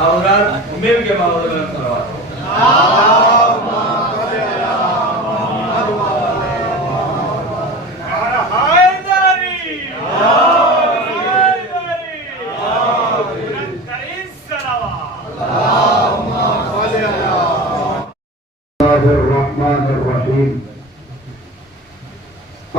हजरात मिल के मौला सलवात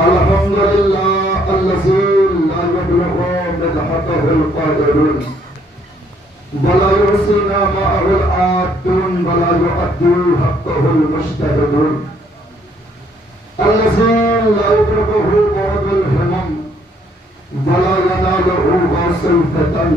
अल्हम्दुलिल्लाह अल्लज़ी ला यब्लुगु मिदहतहुल क़ादिरून वला युहसिना मअहुल आदून वला युअद्दी हक़्क़हुल मुज्तहिदून अल्लज़ी ला युद्रिकुहु बअदुल हिमम वला यनालुहु गौसुल फ़तन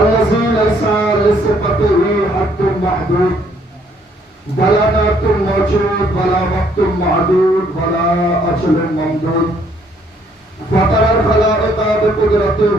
अल्लज़ी लैसा लिसिफ़तिही हद्दुन महदूद वला नातुम मौजूद वला वक्तुम महदूद वला अजलुम ममदूद फतरल खलाइक़ा बिक़ुदरतिही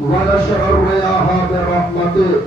व नशअर रियाहा बिरहमतिही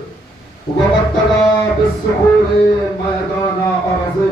व वत्तला बिस्सुहूरि मैदाना अर्ज़िही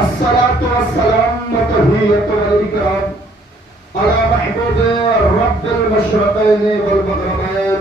अस्सलातु वस्सलाम व तहिय्यतु वल इकराम अला महबूबि रब्बिल मशरिक़ैनि वल मग़रिबैन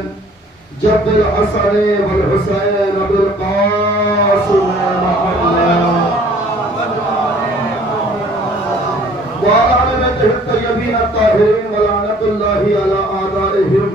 जद्दिल हसन वल हुसैन बिल क़ासिम तय्यबीन ताहिरीन व लानतुल्लाहि अला आदाइहिम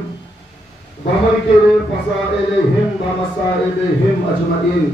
व मुनकिरि फसाइलिहिम व मसाइलिहिम अजमईन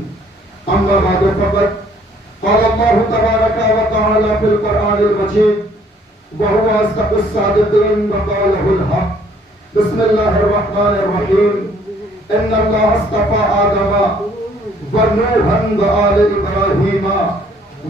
अम्मा बाद फ़क़त क़ाल अल्लाहु तबारक व तआला फ़िल क़ुरआनिल मजीद व हुवा अस्दक़ुस सादिक़ीन व क़ौलुहुल हक़ बिस्मिल्लाहिर रहमानिर रहीम इन्नल्लाह अस्तफ़ा आदम व नूहन व आले इब्राहीम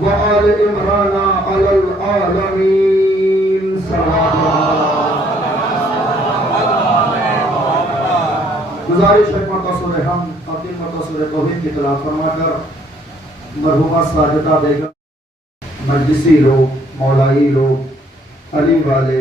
व आले इमरान अलल आलमीन गुजारिश है मरतबा सूरह हम और 3 मरतबा सूरह तौहीद की तिलावत फरमाकर मरहुमा साजिदा बेगम मजलिसी लोग मौलाई लोग अली वाले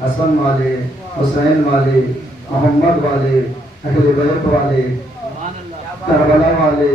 हसन वाले हुसैन वाले मोहम्मद वाले अहले बैत वाले करबला वाले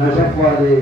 नजफ वाले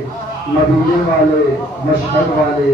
मदीने वाले मशहद वाले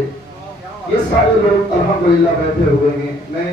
ये सारे लोग अल्हम्दुलिल्लाह बैठे हुए हैं। मैं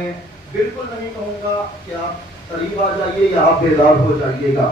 बिल्कुल नहीं कहूँगा कि आप करीब आ जाइए या आप बेदार हो जाइएगा,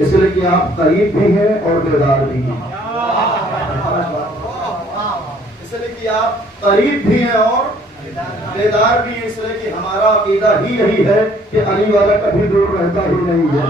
इसलिए कि आप करीब भी हैं और बेदार भी हैं। इसलिए कि आप करीब भी हैं और बेदार भी है, इसलिए कि हमारा अकीदा ही यही है कि अली वाला कभी दूर रहता ही नहीं है।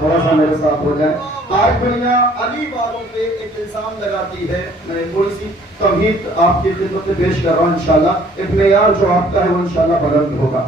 थोड़ा सा मेरे साथ हो जाए। आज दुनिया अली वालों पे एक इल्जाम लगाती है। मैं थोड़ी सी तमहीद आपकी खिदमत में पेश कर रहा हूँ। इंशाल्लाह एक मेयार जो आपका है वो इंशाल्लाह बुलंद होगा।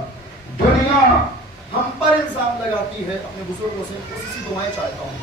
दुनिया हम पर इल्जाम लगाती है, अपने बुजुर्गों से उसी दुआएं चाहता हूँ।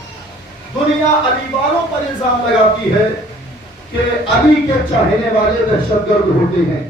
दुनिया अली वालों पर इल्जाम लगाती है कि अली के चाहने वाले दहशतगर्द होते हैं।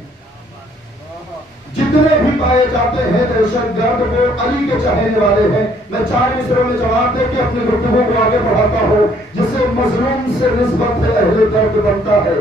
जितने भी पाए जाते हैं दहशतगर्द वो अली के चाहने वाले हैं। मैं 4 मिसरों में जवाब दे के अपनी गुफ्तगू को आगे बढ़ाता हूँ। जिसे मजलूम से निस्बत है अहले दर्द बनता है।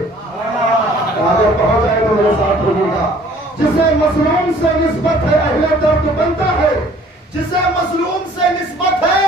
आगे पहुंच जाए तो मेरे साथ होगा। जिसे मजलूम से निस्बत है अहले दर्द बनता है। जिसे मजलूम से निस्बत है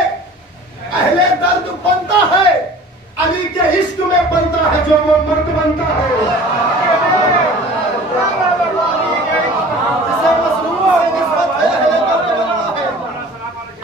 अहले दर्द बनता है। अली के इश्क में बनता है जो वो मर्द बनता है।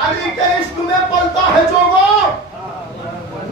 अली के इश्क में पलता है जो वो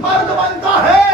मर्द बनता है।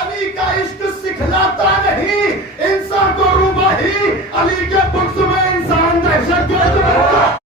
अली का इश्क सिखलाता नहीं इंसान को रूबाही। अली के बुक्स में इंसान दहशतगर्द बनता है।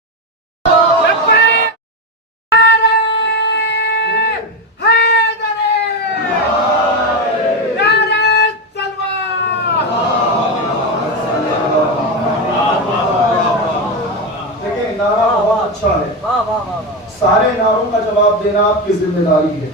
सारे नारों का जवाब देना आपकी जिम्मेदारी है,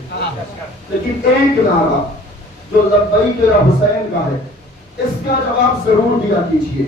लेकिन एक नारा जो लब्बैक या हुसैन का है इसका जवाब जरूर दिया कीजिए।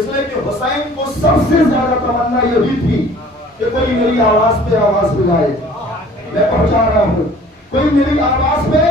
इसलिए कि हुसैन को सबसे ज्यादा तमन्ना यही थी कि कोई मेरी आवाज पे आवाज मिलाए। मैं पहुंचा रहा हूँ, कोई मेरी आवाज पे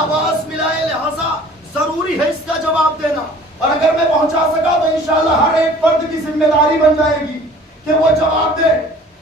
आवाज मिलाए, लिहाजा जरूरी है इसका जवाब देना। और अगर मैं पहुंचा सका तो इंशाल्लाह हर एक फर्द की जिम्मेदारी बन जाएगी कि वो जवाब दे।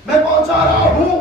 मैं पहुंचा रहा हूं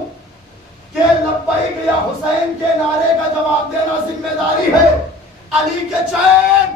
कि लब्बैक या हुसैन के नारे का जवाब देना जिम्मेदारी है। अली के चैन,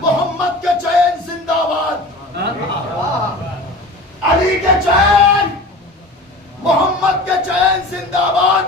मोहम्मद के चैन जिंदाबाद। अली के चैन, मोहम्मद के चैन जिंदाबाद,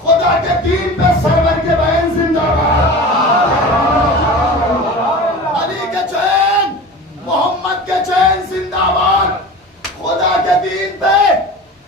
खुदा के दीन पे सरवर के बहन जिंदाबाद, अली के चैन, मोहम्मद के चैन जिंदाबाद, खुदा के दीन पे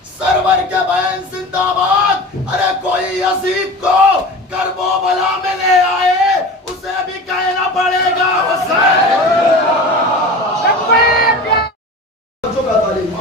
सरवर के बहन जिंदाबाद। अरे कोई यजीद को करबो बला में ले आए, उसे भी कहना पड़ेगा हुसैन।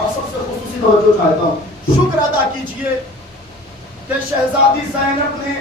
सबसे खुसूसी तवज्जो चाहता हूं, शुक्र अदा कीजिए कि शहजादी ज़ैनब ने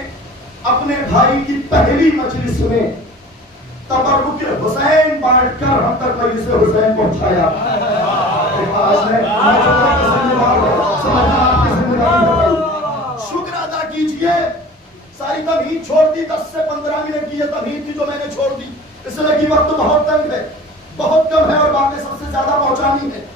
अपने भाई की पहली मजलिस में तबर्रुक हुसैन बांटकर हम तक मजलिस हुसैन पहुंचाया। शुक्र अदा कीजिए, सारी तमहीद छोड़ दी, 10 से 15 मिनट की ये तमहीद थी जो मैंने छोड़ दी, इसलिए कि वक्त बहुत तंग है, बहुत कम है और बातें सबसे ज्यादा पहुंचानी है।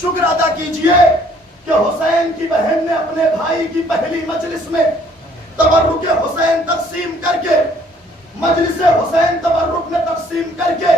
शुक्र अदा कीजिए कि हुसैन की बहन ने अपने भाई की पहली मजलिस में तबर्रुक हुसैन तकसीम करके, मजलिस हुसैन तबर्रुक में तकसीम करके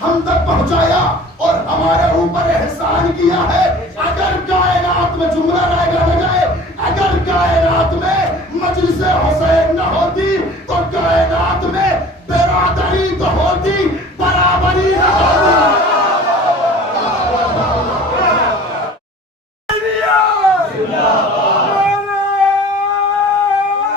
हम तक पहुंचाया और हमारे ऊपर एहसान किया है। अगर कायनात में जुमला रहेगा न जाए, अगर कायनात में मजलिस हुसैन न होती तो कायनात में बिरादरी तो होती, बराबरी न होती।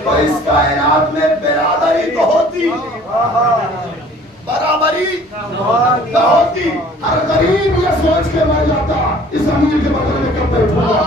तो इस कायनात में बिरादरी तो होती, बराबरी तो होती। हर गरीब ये सोच के मर जाता, इस अमीर के बगल में कब बैठूंगा।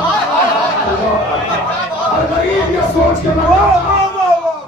हर गरीब ये सोच के मर जाता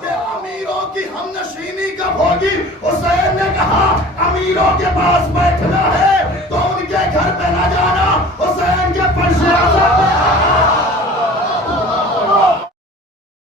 कि अमीरों की हमनशीनी कब होगी। हुसैन ने कहा अमीरों के पास बैठना है तो उनके घर पे न जाना, हुसैन के फर्श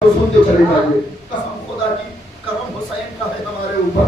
तो सुनते चले जाइए। कसम खुदा की, करम हुसैन का है हमारे ऊपर।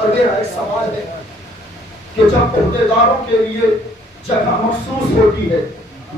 और मेरा एक सवाल है कि जब ओहदेदारों के लिए जगह महसूस होती है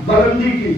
बुलंदी की,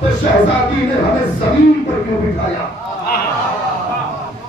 तो शहजादी ने हमें जमीन पर क्यों बिठाया?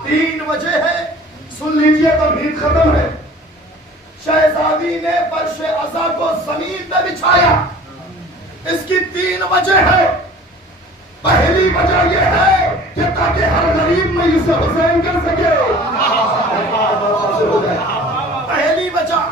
3 वजह है, सुन लीजिए, तमहीद खत्म है। शहजादी ने फर्श अज़ा को जमीन पर बिछाया, इसकी 3 वजह है। पहली वजह यह है कि ताकि हर गरीब में इसे हुसैन कर सके। पहली वजह,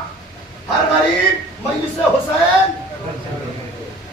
हर गरीब में इसे हुसैन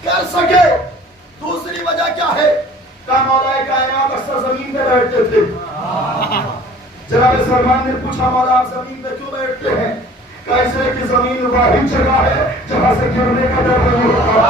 कर सके। दूसरी वजह क्या है? का मौलाए कायनात अक्सर जमीन पे बैठते थे। जनाब सलमान ने पूछा, मौला आप जमीन पे क्यों बैठते हैं? कैसे कि जमीन वाहिद जगह है जहां से गिरने का डर नहीं होता।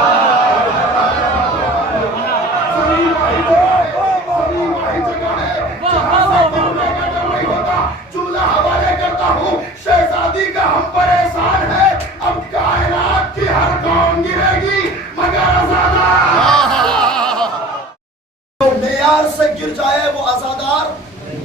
जुमला हवाले करता हूँ, शहजादी का हम पर एहसान है। अब कायनात की हर कौम गिरेगी मगर आज़ादा। तो मेयार से गिर जाए वो आज़ादार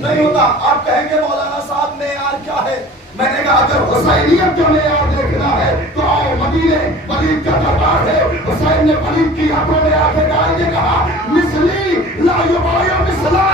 नहीं होता। आप कहेंगे मौलाना साहब मेयार क्या है? मैंने कहा अगर हुसैनियत का मेयार देखना है तो आओ मदीने, वलीद का दरबार है। हुसैन ने वलीद की आंखों में आंखें डाल के कहा मिसली ला युबाया मिसला।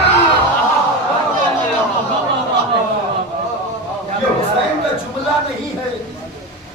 ये हुसैन का जुमला नहीं है,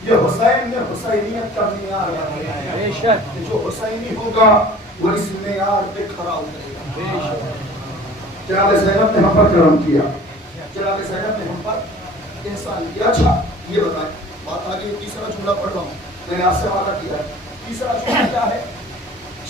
ये हुसैन ने हुसैनियत का मेयार है। जो हुसैनी होगा वो इस मेयार पे खरा उतरेगा। जनाब ज़ैनब ने हम पर करम किया, जनाब ज़ैनब ने हम पर एहसान किया। अच्छा ये बताएं, बात आगे तीसरा जुमला पढ़ रहा हूँ, मैंने आपसे वादा किया। तीसरा जुमला क्या है?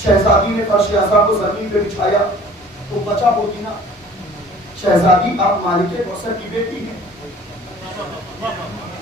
शहजादी ने फर्श अज़ा को जमीन पे बिछाया तो बचा होती ना। शहजादी आप मालिक कौसर की बेटी हैं,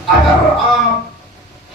अगर आप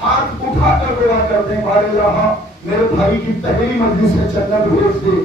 हाथ उठाकर दुआ कर दें बारे रहा मेरे भाई की पहली मजलिस से जन्नत भेज दे,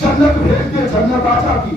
जन्नत भेज दे, जन्नत आ जाती।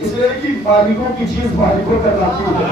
इसलिए कि मालिकों की चीज मालिकों तक आती है।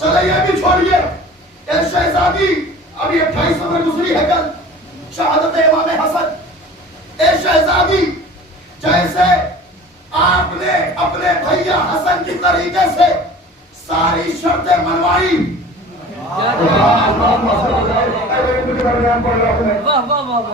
चले ये भी छोड़िए, शहजादी अभी 28 उम्र गुजरी है कल, शहादत इमाम हसन। ए शहजादी, जैसे आपने अपने भैया हसन की तरीके से सारी शर्तें मनवाई।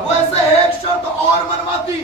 वैसे एक शर्त और मनवाती।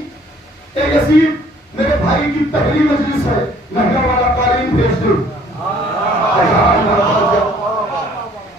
एक यसीर मेरे भाई की पहली मजलिस है, महंगा वाला कालीन भेज दो।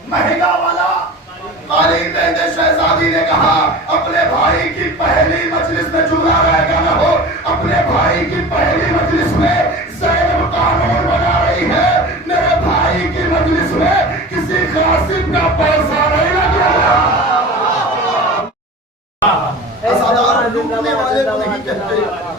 महंगा वाला कालीन भेज दे। शहजादी ने कहा अपने भाई की पहली मजलिस में जुमला रहेगा न हो, अपने भाई की पहली मजलिस में ज़ैनब कानून बना रही है, मेरे भाई की मजलिस में किसी कासिम का पैसा नहीं लगेगा। असादार लूटने वाले को नहीं कहते।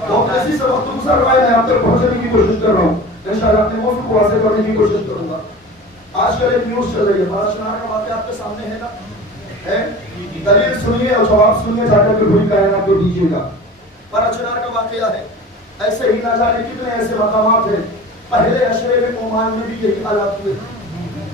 तो ऐसी सब वक्त गुजर रहा है, मैं आप तक पहुंचने की कोशिश कर रहा हूँ। इंशाअल्लाह अपने मौजूद को वाज़ेह करने की कोशिश करूंगा। आजकल एक न्यूज़ चल रही है, पाराशनार का वाक़या आपके सामने है ना, है? दलील सुनिए और जवाब सुनिए, जाकर के पूरी कायनात को दीजिएगा। पाराशनार का वाक़या है, ऐसे ही ना जाने कितने ऐसे मकामात हैं। पहले अशरे में ओमान में भी यही हालात हुए,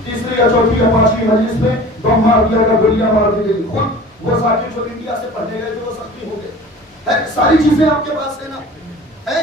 तीसरी या चौथी या पांचवी मजलिस में बम मार दिया गया, गोलियां मार दी गई। खुद वो जाकिर जो इंडिया से पढ़ने गए थे वो जख्मी हो गए। सारी चीजें आपके पास है ना, है?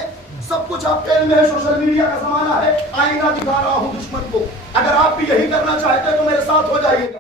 सब कुछ आपके इल्म है। सोशल मीडिया का जमाना है, आईना दिखा रहा हूं दुश्मन को। अगर आप भी यही करना चाहते तो मेरे साथ हो जाइएगा।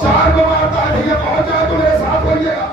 चार को मारता है भैया, पहुंच जाए तो मेरे साथ होइएगा।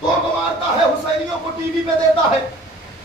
दो को मारता है, हुसैनियों को टीवी पे देता है।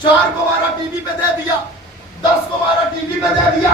चार को मारा, टीवी पे दे दिया। 10 को मारा, टीवी पे दे दिया।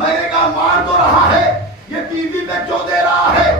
मैंने कहा मार तो रहा है, ये टीवी पे क्यों दे रहा है?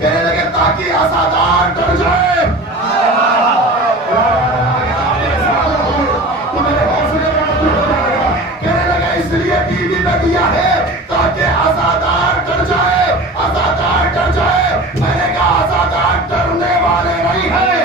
कहने लगे ताकि असादार डर जाए। कहने लगे इसलिए टीवी पे दिया है ताकि असादार डर जाए, असादार डर जाए। मैंने कहा असादार डरने वाले नहीं है।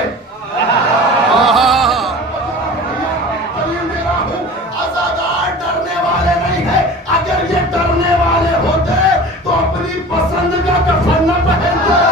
असादार डरने वाले नहीं है। अगर ये डरने वाले होते तो अपनी पसंद का कफन न पहनते।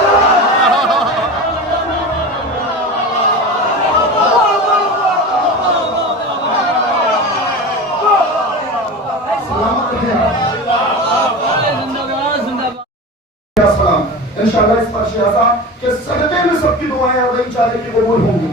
इंशाअल्लाह इस पर शियासा के सदक़े में सबकी दुआएं और नहीं चाहे कि कबूल होंगी।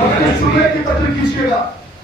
अपने शुक्र की कदर कीजिएगा।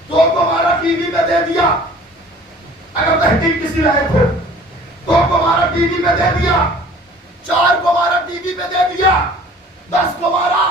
दो को मारा, टीवी पे दे दिया। अगर तहकीक किसी लायक हो, दो को मारा, टीवी पे दे दिया। चार को मारा, टीवी पे दे दिया। 10 को मारा,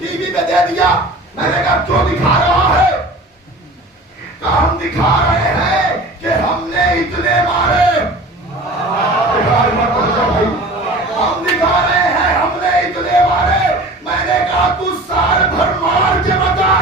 टीवी पे दे दिया। मैंने कहा क्यों दिखा रहा है? हम दिखा रहे हैं कि हमने इतने मारे। हम दिखा रहे हैं हमने इतने मारे। मैंने कहा तू साल भर मार के बता,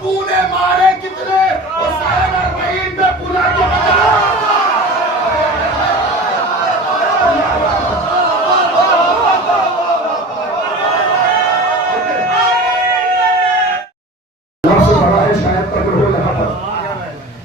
तूने मारे कितने? हुसैन और वहीद पे बुला के बता।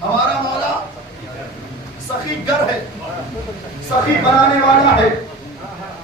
हमारा मौला सखी गर है, सखी बनाने वाला है,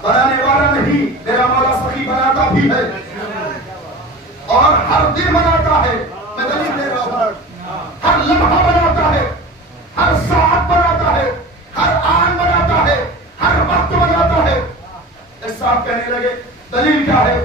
बनाने वाला नहीं। मेरा मौला सखी बनाता भी है और हर दिन बनाता है। मैं दलील दे रहा हूं, हर लम्हा बनाता है, हर साथ बनाता है, हर आन बनाता है, हर वक्त बनाता है। एक साहब कहने लगे दलील क्या है?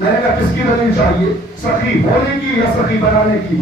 मैंने कहा किसकी दलील चाहिए, सखी होने की या सखी बनाने की?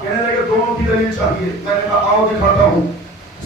कहने लगे दोनों की दलील चाहिए। मैंने कहा आओ दिखाता हूं।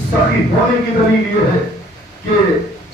सही होने की दलील यह है कि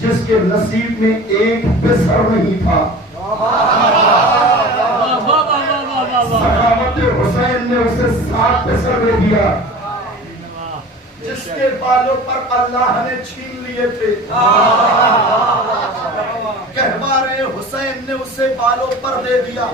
जिसके नसीब में एक बिसर नहीं था, सखावत हुसैन ने उसे 7 बिसर दे दिया। जिसके बालों पर अल्लाह ने छीन लिए थे, कहवारे हुसैन ने उसे बालों पर दे दिया।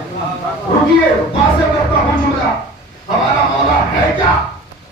रुकिए, वाज़ेह करता हूं जुमला। हमारा मौला है क्या?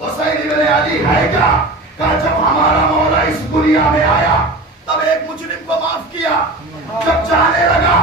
हुसैन इब्न अली है क्या? जब हमारा मौला इस दुनिया में आया तब एक मुजरिम को माफ किया। जब जाने लगा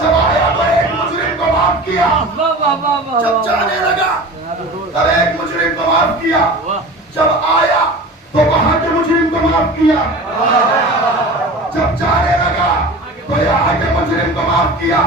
जब आया तो एक मुजरिम को माफ किया। जब जाने लगा तब एक मुजरिम को माफ किया। जब आया तो वहां के मुजरिम को माफ किया। जब जाने लगा तो यहाँ के मुजरिम को माफ किया।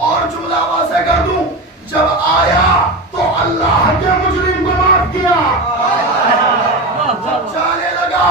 और जुमला वाज़ेह कर दूं, जब आया तो अल्लाह के मुजरिम को माफ किया। जब जाने लगा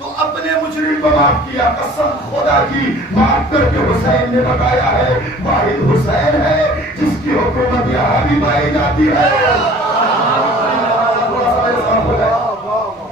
तो अपने मुजरिम को माफ किया। कसम खुदा की माफ करके हुसैन ने बताया है वाहिद हुसैन है जिसकी हुकूमत यहाँ भी पाई जाती है,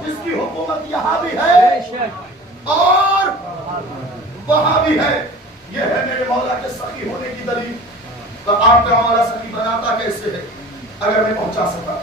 जिसकी हुकूमत यहाँ भी है और वहां भी है। यह है मेरे मौला के सखी होने की दलील। तो आपका मौला सखी बनाता कैसे है? अगर मैं पहुंचा सका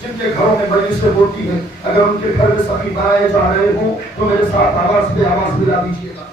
जिनके घरों में मजलिसें होती हैं, अगर उनके घर में सखी बनाए जा रहे हो तो मेरे साथ आवाज पे आवाज मिला दीजिएगा।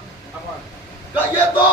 ये तो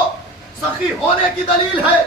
सखी होने की दलील है।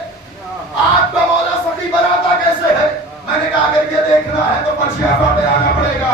आपका मौला सखी बनाता कैसे है? मैंने कहा अगर ये देखना है तो पर्शियाजा पे आना पड़ेगा।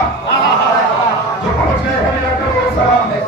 जो पहुंच गए हैं मेरा करो सलाम है।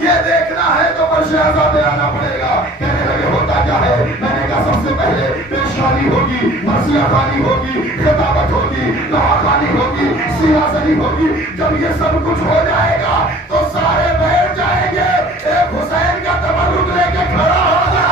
ये देखना है तो पर्शियाजा पे आना पड़ेगा। कहने लगे होता क्या है? मैंने कहा सबसे पहले पेशवानी होगी, मर्सिया खानी होगी, खिताबत होगी, नवाखानी होगी, सियासनी होगी। जब ये सब कुछ हो जाएगा तो सारे बैठ जाएंगे, एक हुसैन का तबर्रुक लेके खड़ा होगा।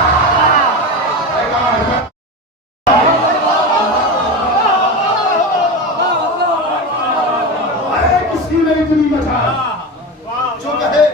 किसी ने इतनी मचा जो कहे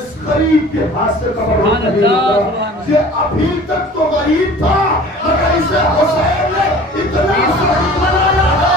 इस गरीब के हाथ से तबर्रुक नहीं होगा। ये अभी तक तो गरीब था मगर इसे हुसैन ने इतना सही बनाया है।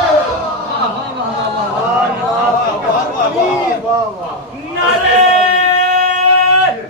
नारे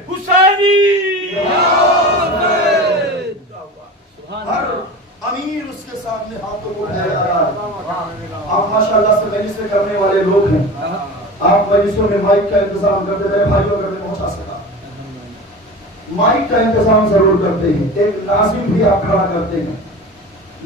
हुसैनी। हर अमीर उसके सामने हाथों को फैलाया। आप माशाल्लाह से मजलिसें करने वाले लोग हैं। आप मजलिसों में माइक का इंतजाम करते रहे भाइयों, अगर मैं पहुंचा सका माइक का इंतजाम जरूर करते हैं। एक नाज़िम भी आप खड़ा करते हैं।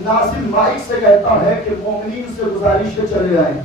नाज़िम माइक से कहता है कि मोमिनीन से गुजारिश है चले आए।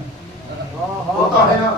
होता है ना?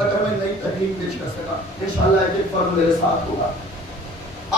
अगर मैं नई तकलीफ पेश कर सका इंशाअल्लाह एक फर्ज मेरे साथ होगा।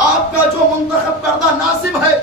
आपका जो मुंतखब करदा नाज़िम है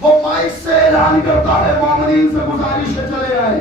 वो माइक से ऐलान करता है मोमिनीन से गुजारिश है चले आए।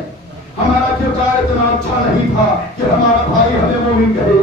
हमारा किरदार इतना अच्छा नहीं था कि हमारा भाई हमें मोमिन कहे।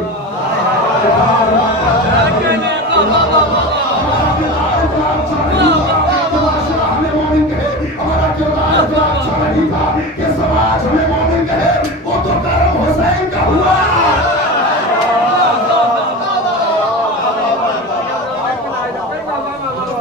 हमें मोमिन कहे। हमारा किरदार इतना अच्छा नहीं था कि समाज हमें मोमिन कहे। वो तो करम हुसैन का हुआ।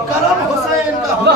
करम हुसैन का हुआ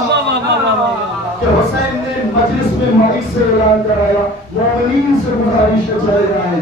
कि हुसैन ने मजलिस में माइक से ऐलान कराया मोमिनीन से गुजारिश चले जाए।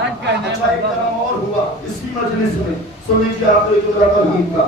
अच्छा एक करम और हुआ इसी मजलिस में। सुन लीजिए आप एक तौहीद का।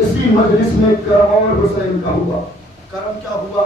इसी मजलिस में करम और हुसैन का हुआ। करम क्या हुआ?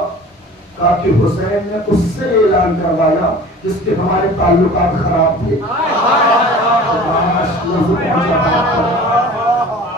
कहा कि हुसैन ने उससे ऐलान करवाया जिसके हमारे ताल्लुकात खराब थे।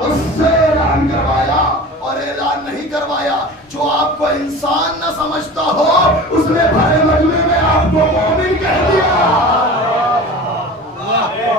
उससे ऐलान करवाया और ऐलान नहीं करवाया जो आपको इंसान न समझता हो उसने भरे मजमे में आपको मोमिन कह दिया।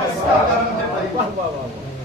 इसका कर्म है भाई।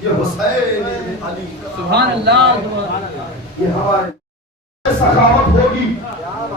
ये हुसैन इब्न अली सुभान अल्लाह। ये हमारे सखावत होगी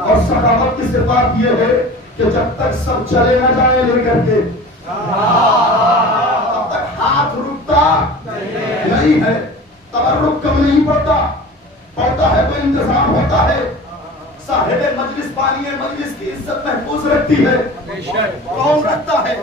और सखावत की सिफात ये है कि जब तक सब चले न जाए लेकर के तब तक हाथ रुकता नहीं है। तबर्रुक कम नहीं पड़ता है तो इंतजाम होता है। साहिबे मजलिस पानी मजलिस की इज्जत महफूज रखती है। कौन रखता है?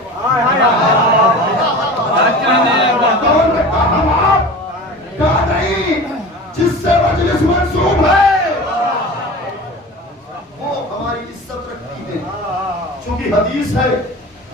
कौन रखता? हम आप का नहीं, जिससे मजलिस मंसूब है वो हमारी इज्जत रखती है। क्योंकि हदीस है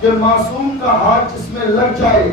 कि मासूम का हाथ जिसमें लग जाए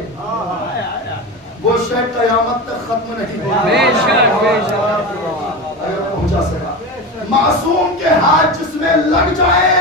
वो शायद कयामत तक खत्म नहीं होगा। अगर पहुंचा सका मासूम के हाथ जिसमें लग जाए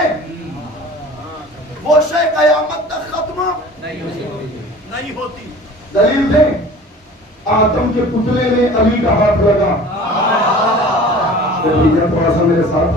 वो शायद कयामत तक खत्म नहीं होती। दलील दे आदम के पुतले में अली का हाथ लगा। थोड़ा सा मेरे साथ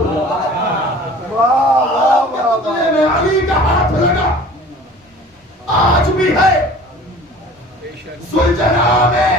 पुतले में अली का हाथ लगा। आज भी है सुलझना में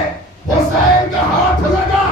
हुसैन का हाथ लगा।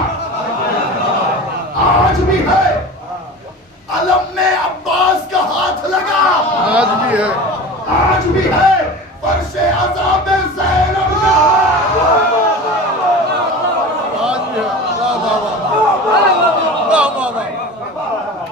आज भी है अलम में अब्बास का हाथ लगा। आज भी है। आज भी है फर्शे अज़ाब में ज़ैनब का। आज भी है।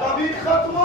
कभी खत्म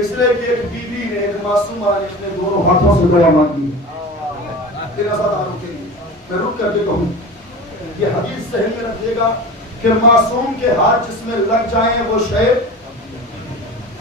इसलिए कि एक बीवी ने एक मासूमा ने अपने दोनों हाथों से दुआ मांगी। बिरादरों के लिए मैं रुक करके कहूँ, ये हदीस सहन में रखिएगा कि मासूम के हाथ जिसमें लग जाए वो शय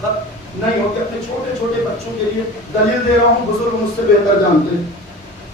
नहीं होते। अपने छोटे छोटे बच्चों के लिए दलील दे रहा हूँ, बुजुर्ग मुझसे बेहतर जानते।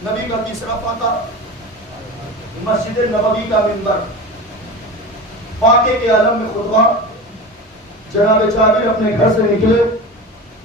नबी का तीसरा फाका, मस्जिद नबवी का मिंबर, फाके के आलम में खुतबा। जनाब जाबिर अपने घर से निकले,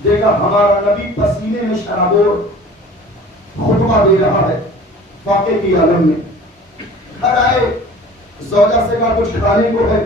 देखा हमारा नबी पसीने में शराबोर खुतबा दे रहा है फाके के आलम में। घर आए, ज़ौजा से कहा कुछ खाने को है।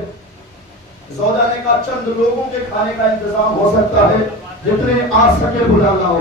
ज़ौजा ने कहा चंद लोगों के खाने का इंतजाम हो सकता है, जितने आ सके बुला लाओ।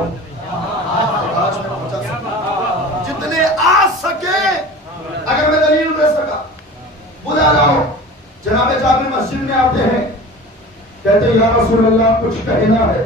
आज मैं पहुंचा सकता, जितने आ सके, अगर मैं दलील दे सका बुला लाओ। जनाब जाबिर मस्जिद में आते हैं, कहते या रसूल अल्लाह कुछ कहना है।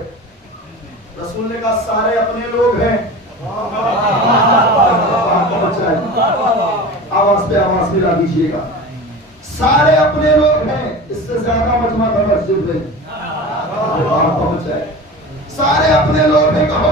रसूल ने कहा सारे अपने लोग हैं। आवाज पे आवाज मिला दीजिएगा, सारे अपने लोग हैं। इससे ज्यादा मजमा था मस्जिद में, पहुंच जाए। सारे अपने लोग हैं कहो।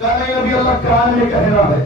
कहा नहीं अभी अल्लाह कान में कहना है।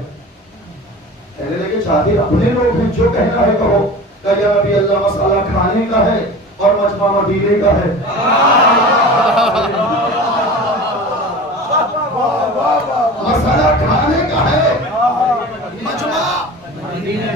कहने लगे चाहते अपने लोग हैं, जो कहना है कहो। कहा अभी अल्लाह मसाला खाने का है और मजमा मदीने का है। मसाला खाने का है, मजमा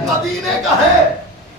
मदीने का है।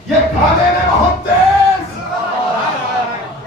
ये खाने में बहुत तेज,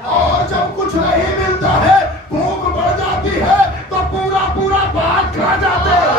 और जब कुछ नहीं मिलता है भूख बढ़ जाती है तो पूरा पूरा भात खा जाते हैं।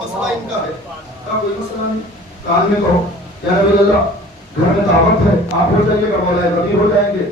मसला इनका है, कोई मसला नहीं। कान में कहो या नबी अल्लाह घर में दावत है, आप हो जाइएगा, मौला रबी हो जाएंगे,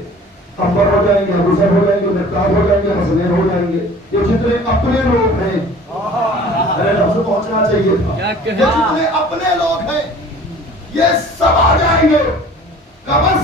अंबर हो जाएंगे, गुजर हो जाएंगे, मिफ्ताह हो जाएंगे, हसनैन हो जाएंगे। ये जितने अपने लोग हैं, अरे हमसे पहुंचना चाहिए था। ये जितने अपने लोग हैं ये सब आ जाएंगे। बस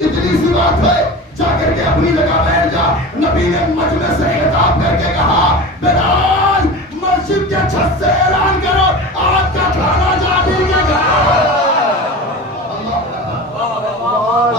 इतनी सी बात है, जाकर के अपनी जगह बैठ जा। नबी ने मजमे से खिताब करके कहा बिलाल मस्जिद के छत से ऐलान करो आज का खाना जाबिर के घर।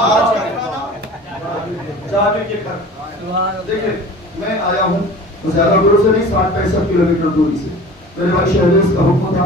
आज का खाना जाबिर के घर। देखिए मैं आया हूँ ज्यादा दूर से नहीं, 60-65 किलोमीटर दूरी से। मेरे भाई शहरेज का हुक्म था,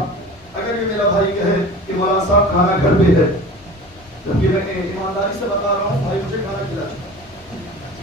अगर ये मेरा भाई कहे कि मौलाना साहब खाना घर पे है, जबकि मैं ईमानदारी से बता रहा हूँ भाई मुझे खाना खिला चुका,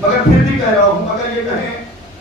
मगर फिर भी कह रहा हूँ अगर ये कहें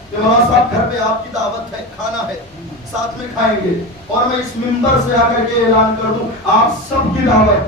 कि मौलाना साहब घर पे आपकी दावत है, खाना है, साथ में खाएंगे, और मैं इस मिंबर से आकर के ऐलान कर दूं आप सबकी दावत,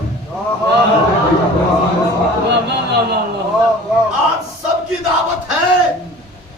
आज सबकी दावत है,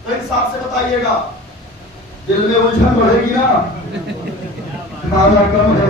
तो इंसाफ से बताइएगा दिल में उलझन बढ़ेगी ना। खाना कम है,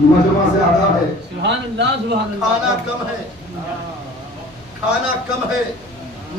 मजमा ज्यादा है। सुभान अल्लाह, सुभान अल्लाह। खाना कम है, खाना कम है,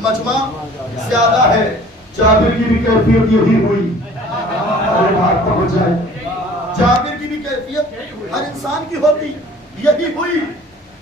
मजमा ज्यादा है। जाबिर की भी कैफियत यही हुई। अरे बात पहुंच जाए, जाबिर की भी कैफियत हर इंसान की होती यही हुई।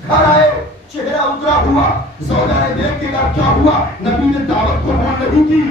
घर आए, चेहरा उतरा हुआ, ज़ौजा ने देख के कहा क्या हुआ? नबी ने दावत को कबूल नहीं की,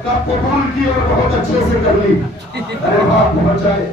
कब कबूल की और बहुत अच्छे से कर ली। अरे बात पहुंच जाए,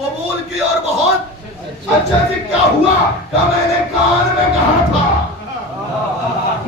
कबूल की और बहुत अच्छे से। क्या हुआ? क्या मैंने कान में कहा था,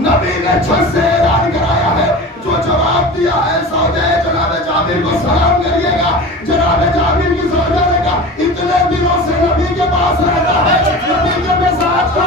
नबी ने छत से ऐलान कराया है। जो जवाब दिया है ज़ौजा जनाब जाबिर को सलाम करिएगा। जनाब जाबिर की ज़ौजा ने कहा इतने दिनों से नबी के पास रहता है, नबी के मिजाज का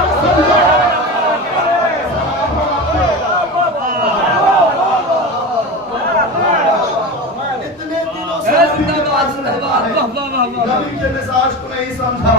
इतने दिनों से नबी के पास रहता है, नबी के मिजाज को नहीं समझा।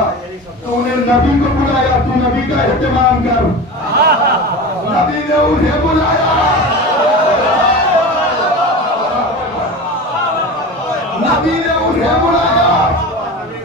तूने नबी को बुलाया, तू नबी का एहतमाम कर। नबी ने उन्हें बुलाया, नबी ने उन्हें बुलाया,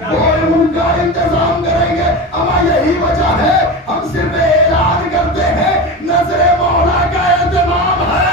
वो उनका इंतजाम करेंगे। अमा यही वजह है हम सिर्फ ऐलान करते हैं, नजरे मौला का एहतमाम है।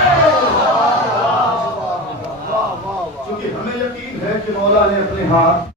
क्योंकि हमें यकीन है कि मौला ने अपने हाथ,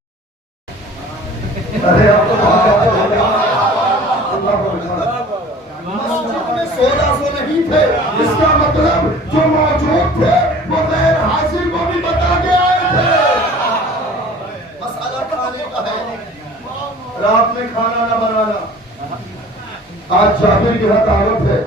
अरे सो नहीं थे, इसका मतलब जो मौजूद थे वो गैर हाजिर को भी बता के आए थे। मसाला खाने का है, रात में खाना ना बनाना। आज जाबिर की दावत है,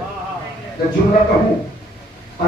जुमला कहूं,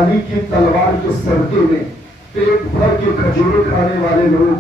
अली की तलवार के सरके में पेट भर के खजूर खाने वाले लोग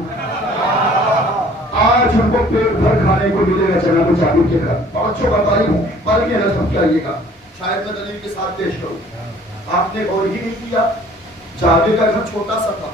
आज हमको पेट भर खाने को मिलेगा जनाब जाबिर के घर। बच्चों का तारीफ हूँ, पढ़ के न समझाइएगा, शायद मैं दलील के साथ पेश करूँ। आपने गौर ही नहीं किया, जाबिर का घर छोटा सा था,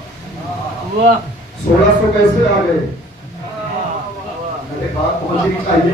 1600 कैसे आ गए? मेरे बात पहुंचनी चाहिए।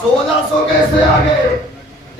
1600 कैसे आ गए?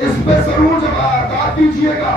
इस पे जरूर जवाब दीजिएगा,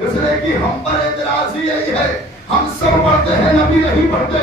इसलिए कि हम पर एतराज ही यही है, हम सब पढ़ते हैं, नबी नहीं पढ़ते।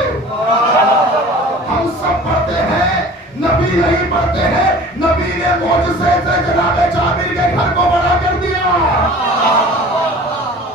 हम सब पढ़ते हैं, नबी नहीं पढ़ते हैं। नबी ने मोजज़े से जनाब जाबिर के घर को बड़ा कर दिया।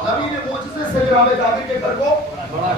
नबी ने मोजज़े से जनाब जाबिर के घर को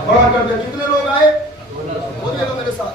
बड़ा कर दिया। कितने लोग आए? बोलिएगा मेरे साथ,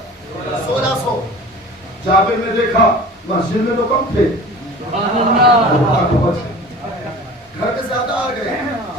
1600। जाबिर ने देखा मस्जिद में तो कम थे, घर पे ज्यादा आ गए।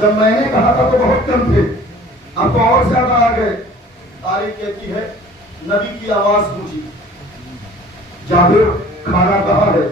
जब मैंने कहा था तो बहुत कम थे, अब तो और ज्यादा आ गए। तारीख कहती है नबी की आवाज गूंजी, जाबिर खाना कहाँ है?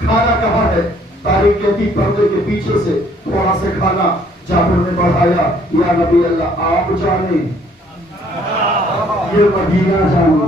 खाना कहाँ है? तारीख कहती पर्दे के पीछे से थोड़ा से खाना जाबिर ने बढ़ाया। या नबी अल्लाह आप जाने, ये मदीना जाने।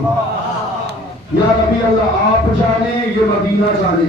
या नबी अल्लाह आप जाने, ये मदीना जाने।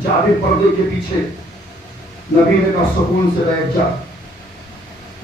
जाबिर पर्दे के पीछे, नबी ने कहा सुकून से बैठ जा।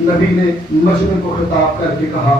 नबी ने मजनू को खिताब करके कहा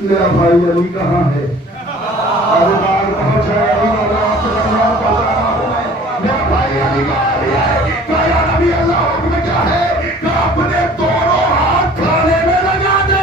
मेरा भाई अली कहाँ है? अरे बार पहुंच जाए, मेरा भाई अली कहाँ है? कहा नबी अल्लाह हुक्म क्या है? अपने दोनों हाथ खाने में लगा दे।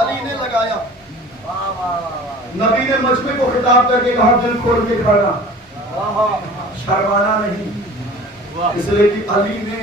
अली ने लगाया। नबी ने मजनू को खिताब करके कहा दिल खोल के खाना, शर्माना नहीं, इसलिए कि अली ने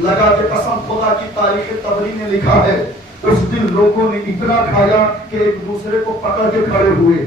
लगा के कसम खुदा की तारीख तबरी ने लिखा है उस दिन लोगों ने इतना खाया कि एक दूसरे को पकड़ के खड़े हुए।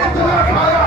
इतना खाया,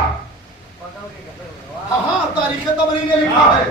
हाँ तारीख तबरी ने लिखा है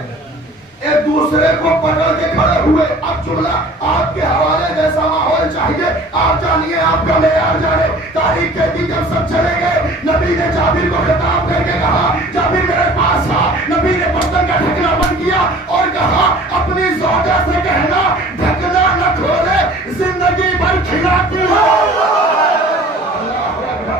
एक दूसरे को पकड़ के खड़े हुए। अब जुमला आपके हवाले जैसा माहौल चाहिए, आप जानिए, आपका मेयार जाने। तारीख कहती जब सब चले गए, नबी ने जाबिर को खिताब करके कहा जाबिर मेरे पास आ। नबी ने बर्तन का ढकना बंद किया और कहा अपनी ज़ौजा से कहना ढकना न खोले, जिंदगी भर खिलाती हो।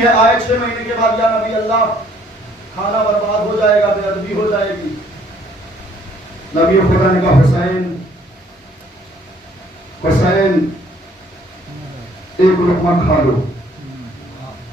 है आए 6 महीने के बाद, या नबी अल्लाह खाना बर्बाद हो जाएगा, बेअदबी हो जाएगी। नबी खुदा ने कहा हुसैन, हुसैन एक लुकमा खा लो।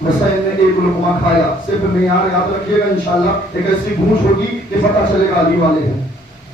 हुसैन ने एक लुकमा खाया। सिर्फ मेयार याद रखिएगा, इंशाल्लाह एक ऐसी गूंज होगी कि पता चलेगा अली वाले हैं।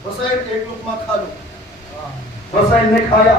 हुसैन एक लुकमा खा लो। हुसैन ने खाया,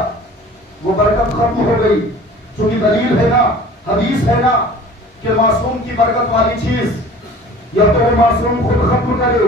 वो बरकत खत्म हो गई। क्योंकि दलील है ना, हदीस है ना कि मासूम की बरकत वाली चीज या तो मासूम खुद खत्म करे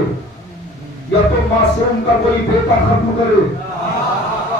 या तो मासूम का कोई बेटा खत्म करे।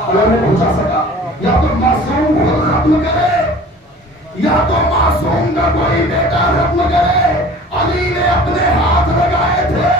अल्लाह ने पहुंचा सका, या तो मासूम खुद खत्म करे या तो मासूम का कोई बेटा खत्म करे। अली ने अपने हाथ लगाए थे,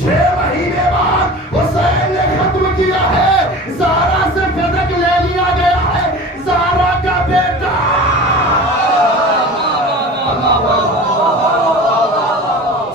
6 महीने बाद हुसैन ने खत्म किया है। ज़ारा से फदक ले लिया गया है, ज़ारा का बेटा।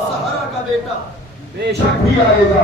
ज़ारा का बेटा बेशक भी आएगा,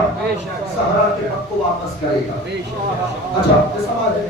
सहरा के हक को वापस करेगा। अच्छा ये सवाल है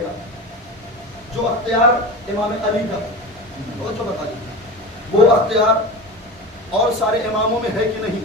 जो अख्तियार इमाम अली का, वो जो बता दीजिए, वो अख्तियार और सारे इमामों में है कि नहीं?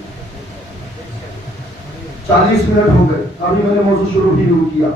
40 मिनट हो गए, अभी मैंने मौजू शुरू ही नहीं किया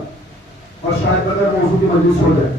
और शायद अगर मौजू की मजलिस हो जाए,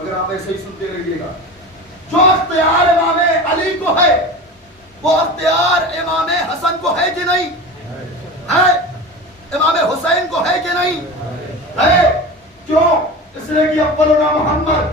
अगर आप ऐसे ही सुनते रहिएगा। जो अख्तियार इमाम अली को है वो अख्तियार इमाम हसन को है कि नहीं है? इमाम हुसैन को है कि नहीं है? क्यों? इसलिए कि अव्वलुना मोहम्मद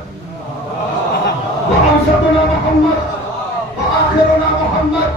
व औसतुना मोहम्मद व आखिरुना मोहम्मद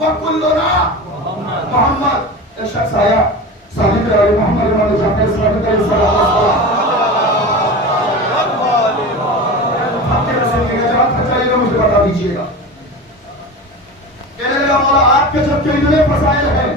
व कुल्लुना मोहम्मद। एक शख्स आया, सादिक अली मोहम्मद इमाम जाफर सादिक अली सल्लल्लाहु अलैहि वसल्लम मुझे बता दीजिएगा। कहने लगा मौला आपके सबके इतने फसाइल हैं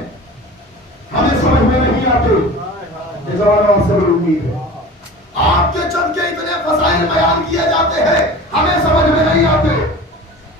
हमें समझ में नहीं आते। जवाब आपसे बड़ी उम्मीद है, आपके चंद के इतने फसाइल बयान किए जाते हैं, हमें समझ में नहीं आते।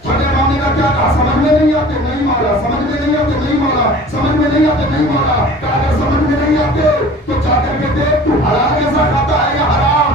छोटे मौनी का क्या कहा, समझ में नहीं आते, नहीं मौला, समझ में नहीं आते, नहीं मौला, समझ में नहीं आते, नहीं मौला। अगर समझ में नहीं आते तो जाकर के देख तू हलाल कैसा खाता है या हराम।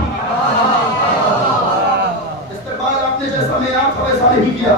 इस्तेमाल आपने जैसा मेयार था वैसा नहीं किया।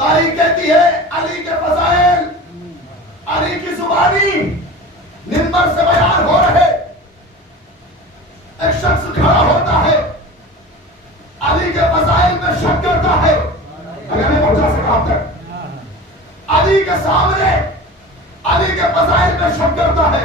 तारीख कहती है अली के फसाइल, अली की जुबानी मिंबर से बयान हो रहे। एक शख्स खड़ा होता है, अली के फसाइल में शक करता है, अगर मैं पहुंचा सका आप तक, अली के सामने अली के फसाइल में शक करता है।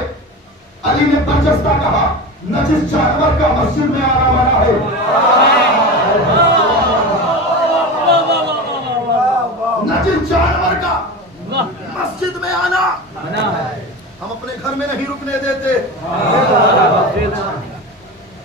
अली ने बरजस्ता कहा, नजिस जानवर का मस्जिद में आना मना है। नजिस जानवर का मस्जिद में आना हम अपने घर में नहीं रुकने देते।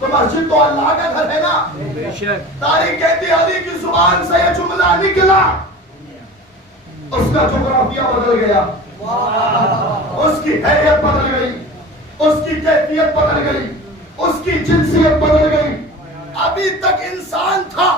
तो मस्जिद तो अल्लाह का घर है ना। तारीख कहती है अली की जुबान से यह जुमला निकला, उसका जोग्राफिया बदल गया, उसकी हैयत बदल गई, उसकी कैफियत बदल गई, उसकी जिन्सियत बदल गई। अभी तक इंसान था,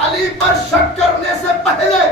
अली पर शक करने से पहले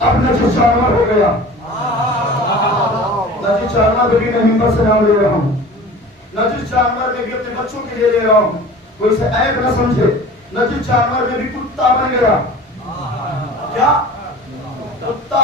अब नजीब जानवर हो गया। नजीब जानवर भी मैं हिम्मत से नाम ले रहा हूं, नजीब जानवर में भी अपने बच्चों के लिए ले रहा हूं, कोई से ऐब न समझे। नजीब जानवर में भी कुत्ता बन गया। क्या कुत्ता?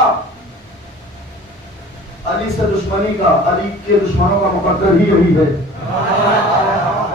अली से दुश्मनी का, अली के दुश्मनों का मुकद्दर ही यही है।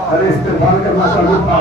अरे इस्तेमाल करना चालू था,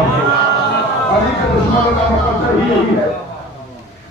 अली के दुश्मनों का मुकद्दर ही यही है।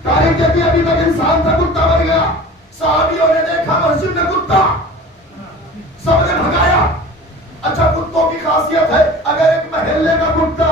तारीख कहती अभी तक इंसान था, कुत्ता बन गया। साहबियों ने देखा मस्जिद में कुत्ता, सबने भगाया। अच्छा, कुत्तों की खासियत है, अगर एक महल्ले का कुत्ता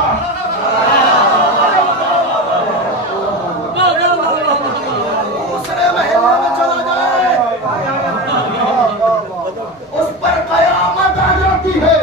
दूसरे महल्ले में चला जाए, उस पर कयामत आ जाती है।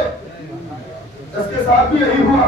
इसके साथ भी यही हुआ।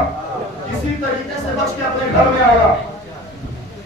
किसी तरीके से बच के अपने घर में आया,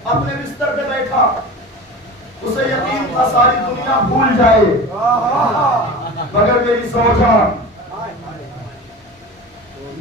अपने बिस्तर पे बैठा, उसे यकीन था सारी दुनिया भूल जाए मगर मेरी सोचा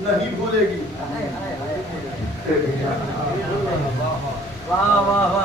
नहीं भूलेगी।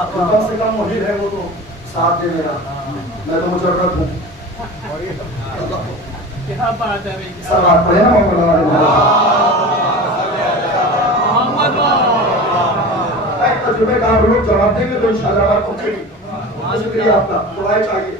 तो कम से कम मुहिर है वो, तो साथ दे मेरा, मैं तो मुजर्रद हूँ। क्या बात है, सब बात पढ़े ना तजुर्बेकार लोग जवाब देंगे तो इंशाअल्लाह बात पहुंचेगी। शुक्रिया आपका, दुआएं चाहिए।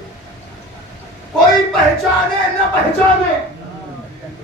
कोई पहचाने न पहचाने,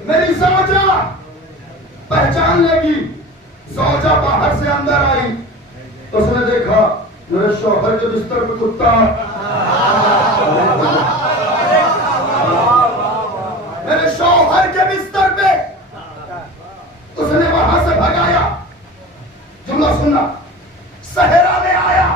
मेरी सौजा पहचान लेगी। सौजा बाहर से अंदर आई तो उसने देखा मेरे शौहर के बिस्तर में कुत्ता, मेरे शौहर के बिस्तर पे। उसने वहां से भगाया। जुमला सुनना, सहरा में आया,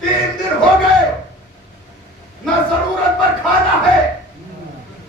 3 दिन हो गए, ना जरूरत पर खाना है,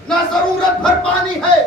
ना जरूरत भर पानी है,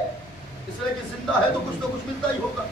इसलिए कि जिंदा है तो कुछ मिलता ही होगा।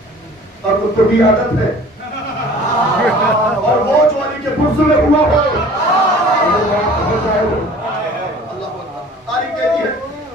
और कुत्ते की आदत है, और वो जो अली के पुर्ज में हुआ हो तारीख कहती है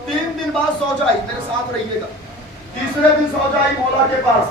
3 दिन बाद सौजाई मेरे साथ रहिएगा। तीसरे दिन सौजाई मौला के पास,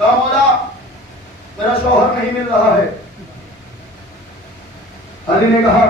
कहा मौला मेरा शौहर नहीं मिल रहा है। अली ने कहा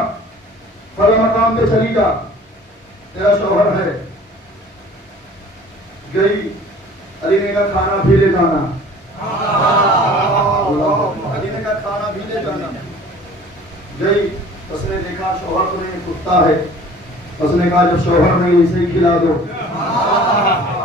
फला मकाम पे चली जा, तेरा शौहर है। गई, अली ने कहा खाना भी ले जाना। अली ने कहा खाना भी ले जाना। गई, उसने देखा शौहर तो नहीं, कुत्ता है। उसने कहा जब शौहर नहीं इसे ही खिला दो।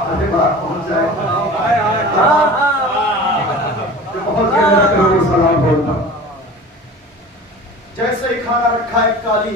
अरे बात पहुंच जाए, सलाम बोलना। जैसे ही खाना रखा, एक काली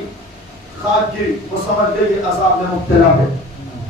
खाक गिरी, वो समझ गई अजाब में मुब्तला है।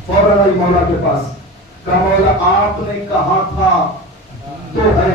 फौरन आई मौला के पास, कहा मौला आपने कहा था तो है,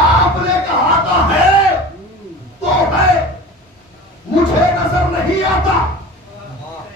आपने कहा था है तो है, मुझे नजर नहीं आता।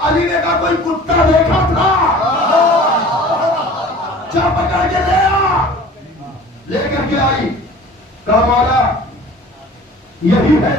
अली ने कहा कोई कुत्ता देखा था, जा पकड़ के ले आ। लेकर के आई, कहा मौला यही है,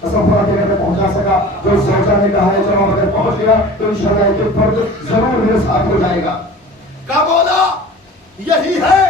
कसम खुदा के घर में पहुंचा सका। जो सोचा ने कहा है जनाब अगर पहुंच गया तो इंशाल्लाह एक फर्द जरूर मेरे साथ हो जाएगा। क्या बोला? यही है,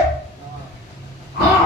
हाँ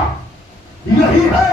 यही है।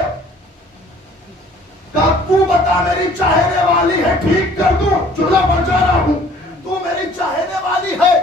का तू बता मेरी चाहने वाली है, ठीक कर दूं? चूल्हा बचा रहा हूं, तू मेरी चाहने वाली है,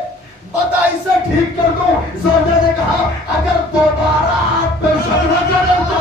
बता इसे ठीक कर दूं? जोजा ने कहा अगर दोबारा आप पे शक न करें तो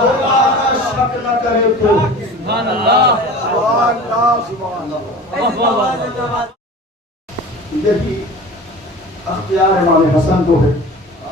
दोबारा शक न करे तो देखिए अख्तियार इमाम हसन को है,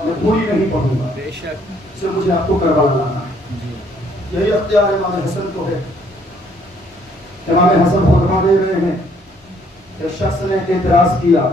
मैं पूरी नहीं पढ़ूंगा, सिर्फ मुझे आपको करबला लाना है। यही अख्तियार इमाम हसन को है। इमाम हसन खुतबा दे रहे हैं, एक शख्स ने एतराज किया,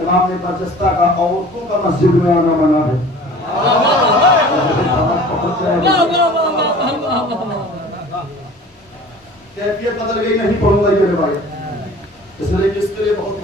इमाम ने बरजस्ता का औरतों का मस्जिद में आना मना है। कैफियत बदल गई, नहीं पढ़ूंगा ये रिवायत, इसलिए किसके लिए बहुत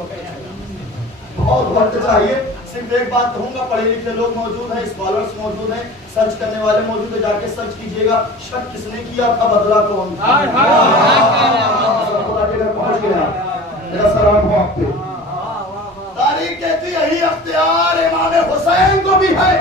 वक्त चाहिए। सिर्फ एक बात कहूंगा, पढ़े लिखे लोग मौजूद हैं, स्कॉलर्स मौजूद हैं, सर्च करने वाले मौजूद हैं, जाके सर्च कीजिएगा शक किसने किया था, बदला कौन था। पहुंच गया, मेरा सलाम हो आप पे। तारीख कहती यही अख्तियार इमाम हुसैन को भी है,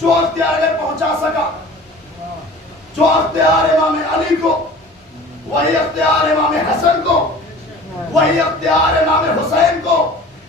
जो अख्तियार ने पहुंचा सका, जो अख्तियार इमाम अली को, वही अख्तियार इमाम हसन को, वही अख्तियार इमाम हुसैन को।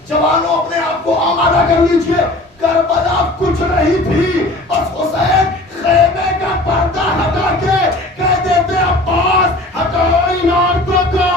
जवानों अपने आप को आमादा कर लीजिए, करबला कुछ नहीं थी, बस हुसैन खेमे का पर्दा हटा के कह देते अब्बास हटाओ इन औरतों को।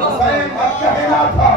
हुसैन का कहना था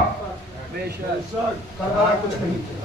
करबला कुछ नहीं था।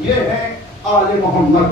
ये है आले मोहम्मद,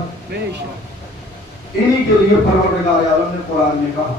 इन्हीं के लिए परवरदिगार आलम ने कुरान में कहा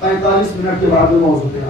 45 मिनट के बाद में मौजूद है,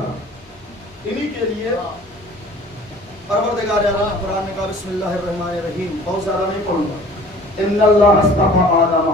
इन्हीं के लिए परवरदिगार आलम ने कुरान में कहा बिस्मिल्लाहिर्रहमानिर्रहीम, बहुत ज्यादा नहीं पढ़ूंगा। इन्नल्लाह अस्तफा आदम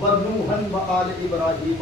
व नूहन व आल इब्राहीम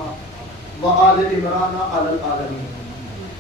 व आल इमरान अलल आलमीन।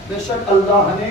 बेशक अल्लाह ने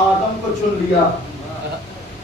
आदम को चुन लिया,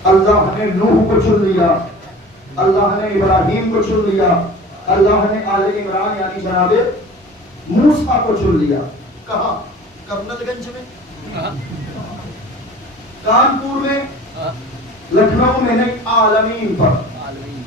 अल्लाह ने नूह को चुन लिया, अल्लाह ने इब्राहीम को चुन लिया, अल्लाह ने आले इमरान यानी जनाबे मूसा को चुन लिया। कहा? कर्नलगंज में, कानपुर में, लखनऊ में नहीं, आलमीन पर।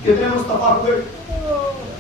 कितने मुस्तफा हुए?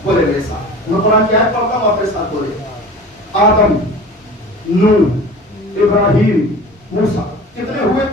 बोले मेरे साथ, मैं कुरान की आयत पढ़ता हूं, आपके साथ बोले। आदम, नूह, इब्राहीम, मूसा, कितने हुए?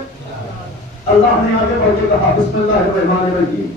अल्लाह ने आगे बढ़ के कहा बिस्मिल्लाहिर्रहमानिर्रहीम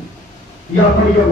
या मरियम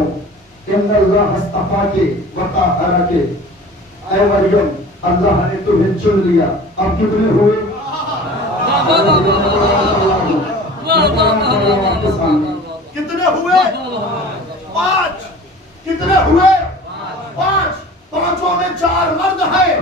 इन्नल्लाह अस्तफा के वताहरा के, ऐ मरियम अल्लाह ने तुम्हें चुन लिया। अब कितने हुए? कितने हुए? 5। कितने हुए? 5। पांचों में 4 मर्द हैं,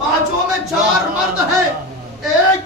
पांचों में 4 मर्द हैं, एक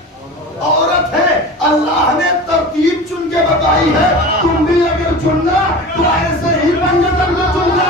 औरत है। अल्लाह ने तरतीब चुन के बताई है, तुम भी अगर चुनना तो ऐसे ही पंजतन को चुनना,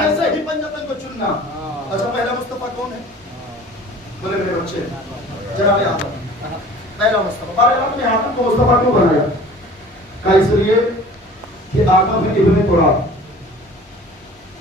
ऐसे ही पंजतन को चुनना। अच्छा पहला मुस्तफा कौन है? बोले मेरे बच्चे जनाब आदम, पहला मुस्तफा। आपने आदम को मुस्तफा क्यों बनाया? का इसलिए कि आदम है इब्ने तुराब।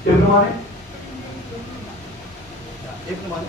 इब्न माने इब्न माने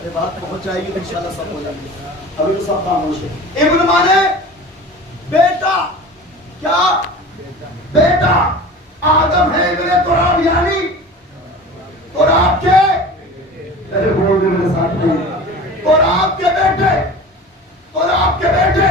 अरे बात पहुंच जाएगी तो इंशाल्लाह सब हो जाएगी, अभी तो सब खामोश है। इब्न माने बेटा, क्या बेटा? आदम है इब्ने तुराब यानी तुराब के, अरे बोल दे मेरे साथ में, तुराब के बेटे, तुराब के बेटे,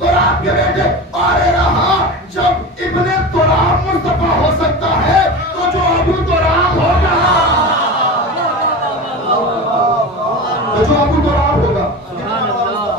तुराब के बेटे। अरे रहा जब इब्ने तुराब मुस्तफा हो सकता है तो जो अबू तुराब होगा, जो अबू तुराब होगा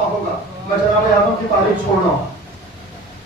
होगा। मैं जनाब आदम की तारीफ छोड़ रहा हूँ,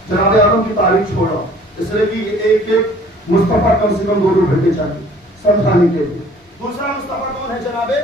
जनाब आदम की तारीफ छोड़ रहा हूँ, इसलिए कि एक एक मुस्तफा कम से कम 2 घंटे चाहिए समझाने के लिए। दूसरा मुस्तफा कौन है? जनाबे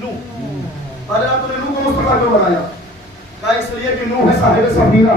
नूह। अरे आपने नूह को मुस्तफा क्यों बनाया? क्या इसलिए कि नूह है साहिब सफीना।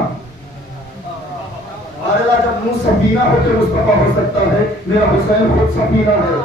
बहरहाल जब मुंह सफीना होकर मुस्तफा हो सकता है, मेरा हुसैन खुद सफीना है।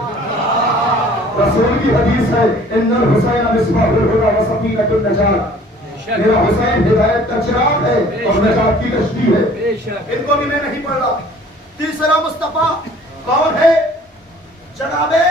रसूल की हदीस है, इन्नल हुसैन मिसबाहुल हुदा व सफीनतुन नजात। मेरा हुसैन हिदायत का चिराग है और नजात की कश्ती है। इनको भी मैं नहीं पढ़ रहा। तीसरा मुस्तफा कौन है? जनाबे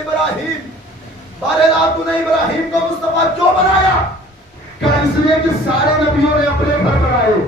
इब्राहिम। बहरहाल तूने इब्राहिम को मुस्तफा क्यों बनाया? क्या इसलिए कि सारे नबियों ने अपने घर बनाए।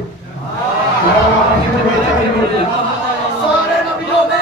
सारे नबियों ने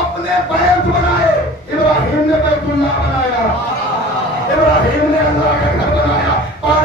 अपने बैत बनाए। इब्राहिम ने बैतुल्लाह बनाया, इब्राहिम ने अल्लाह का घर बनाया। और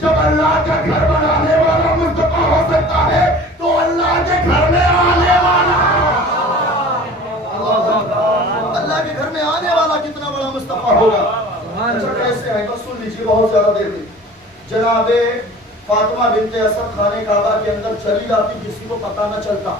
जब अल्लाह का घर बनाने वाला मुस्तफा हो सकता है तो अल्लाह के घर में आने वाला, अल्लाह के घर में आने वाला कितना बड़ा मुस्तफा होगा। अच्छा कैसे आएगा सुन लीजिए, बहुत ज्यादा देर में। जनाबे फातिमा बिनते असद खाने काबा के अंदर चली जाती, किसी को पता न चलता,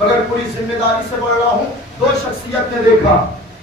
मगर पूरी जिम्मेदारी से बोल रहा हूँ। दो शख्सियत ने देखा,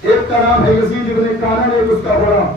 एक का नाम है यजीद इब्न काना, एक उसका गुलाम।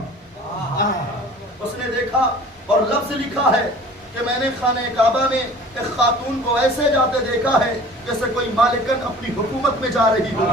उसने देखा और लफ्ज लिखा है कि मैंने खाने काबा में एक खातून को ऐसे जाते देखा है जैसे कोई मालिकन अपनी हुकूमत में जा रही हो,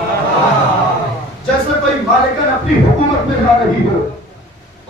जैसे कोई मालिकन अपनी हुकूमत में जा रही हो।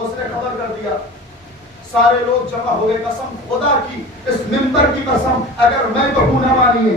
उसने खबर कर दिया, सारे लोग जमा हो गए। कसम खुदा की, इस मिंबर की कसम, अगर मैं कहूं ना मानिए।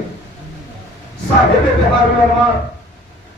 साहिब बिहारुल अनवार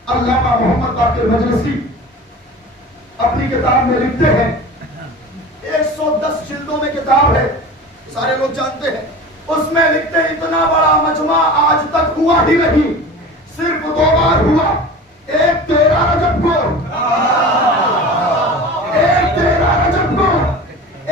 अल्लामा मोहम्मद बाकिर मजलिसी अपनी किताब में लिखते हैं, 110 जिल्दों में किताब है, सारे लोग जानते हैं। उसमें लिखते हैं इतना बड़ा मजमा आज तक हुआ ही नहीं, सिर्फ 2 बार हुआ। एक 13 रजब को, एक 13 रजब को,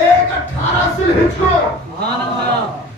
एक 18 जिलहिज को।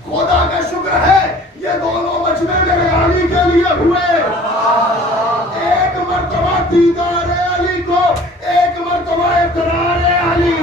खुदा का शुक्र है ये दोनों मजमे मेरे अली के लिए हुए। एक मर्तबा दीदार अली को, एक मर्तबा इकरार अली।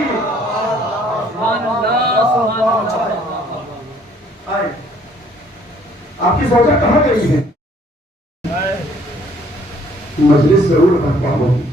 आपकी सोचा कहां गई है? मजलिस जरूर बर्पा होगी।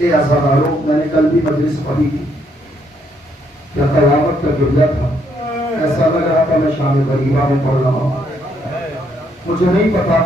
ए आज़ादारों, मैंने कल भी मजलिस पढ़ी थी, क्या कयामत का गिरजा था। ऐसा लग रहा था मैं शाम गरीबा में पढ़ रहा हूँ। मुझे नहीं पता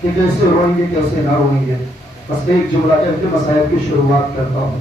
कि कैसे रोएंगे कैसे ना रोएंगे, बस एक जुमला कह के मसाइल की शुरुआत करता हूँ।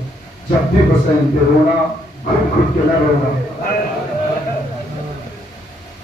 जब भी हुसैन पे रोना, खुद खुद के न रोना।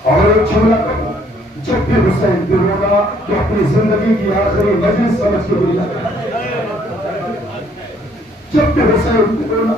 और एक जुमला कहूँ, जब भी हुसैन पे रोना तो अपनी जिंदगी की आखिरी मजलिस समझ के रोना। जब भी हुसैन पे रोना,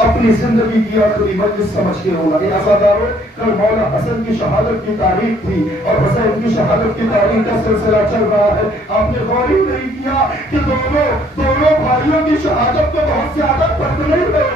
अपनी जिंदगी की आखिरी मजलिस समझ के रोना। ये आज़ादारों, कल मौला हसन की शहादत की तारीख थी और हुसैन की शहादत की तारीख का सिलसिला चल रहा है। आपने गौर ही नहीं किया कि दोनों भाइयों की शहादत में बहुत ज्यादा फर्क नहीं है,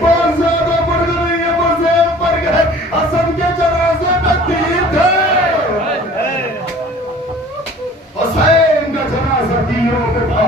बहुत ज्यादा फर्क नहीं है। हुसैन पर गए, हसन के जनाजे में तीर थे, हुसैन का जनाजा तीरों पे था।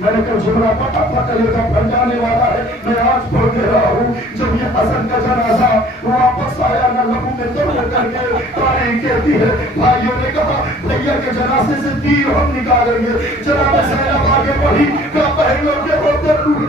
मैंने कल जुमला पटा था, कलेजा फट जाने वाला है, मैं आज बोल दे रहा हूँ। जब ये हसन का जनाजा वापस आया ना, लहू में दर्द करके तारीख कहती है, भाइयों ने कहा भैया के जनाजे से तीर हम निकालेंगे। जनाब सैयद आगे बढ़ी, क्या बहनों के होते हुए,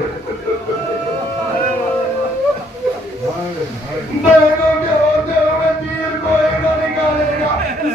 बहनों के होते हुए तीर कोई न निकालेगा,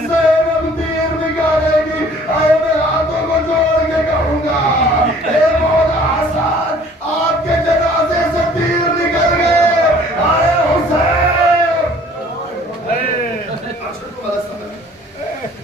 सैयद तीर निकालेगी। आए मैं हाथों को जोड़ के कहूंगा, ए मौला हसन, आपके जनाजे से तीर निकल गए। आए हुसैन,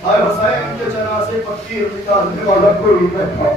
आए हुसैन के जनाजे पर तीर निकालने वाला कोई नहीं था।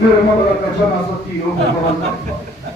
मेरे मौला का जनाजा तीरों को बदलना।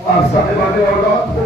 आप साहिबाने औलाद हो,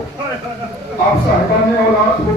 आप साहिबाने औलाद हो,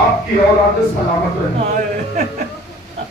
आपकी औलाद सलामत रहे,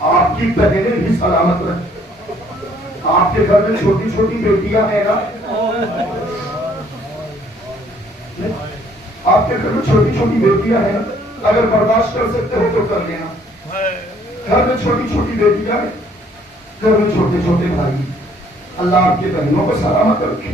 आपकी बहनें भी सलामत रहे। आपके घर में छोटी छोटी बेटियां हैं ना, आपके घर में छोटी छोटी बेटियां हैं, अगर बर्दाश्त कर सकते हो तो कर लेना। घर में छोटी छोटी बेटियां हैं, घर में छोटे छोटे भाई। अल्लाह आपके बहनों को सलामत रखे,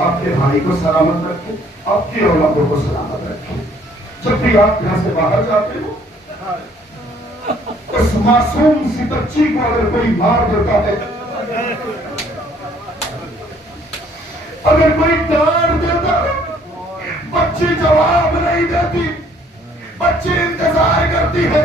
आपके भाई को सलामत रखे, आपकी औलादों को सलामत रखे। जब भी आप घर से बाहर जाते हो, उस मासूम सी बच्ची को अगर कोई मार देता है, अगर कोई डांट देता है, बच्ची जवाब नहीं देती, बच्ची इंतजार करती है,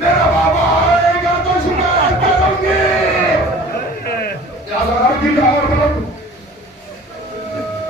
मेरा बाबा आएगा तो शिकायत करूंगी।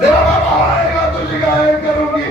मेरा बाबा आएगा तो शिकायत करूंगी।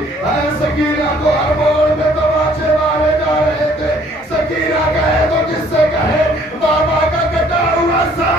सकीना को हर मोड़ में तमाचे मारे जा रहे थे। सकीना कहे तो किससे कहे, बाबा का कटा हुआ सर।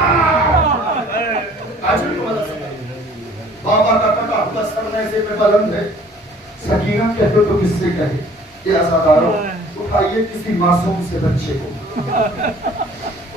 बाबा का कटा हुआ सर ऐसे में बुलंद है। सकीना कहते तो किससे कहे। ये अज़ादारों, उठाइए किसी मासूम से बच्चे को,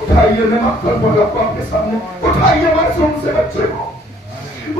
उठाइए, मैं मक्खन बोला आपके सामने, उठाइए मासूम से बच्चे को,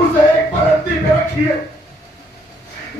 उसे एक बुलंदी पे रखिए।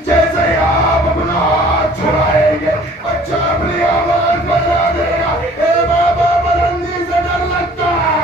जैसे आप अपना हाथ छुड़ाएंगे, बच्चा अपनी आवाज बना देगा, ए बाबा बुलंदी से डर लगता है।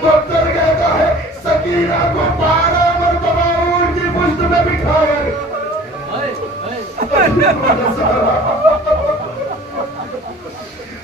डॉक्टर कहता है सकीना को 12 मरतबा ऊंट की पुष्ट में बिठाए।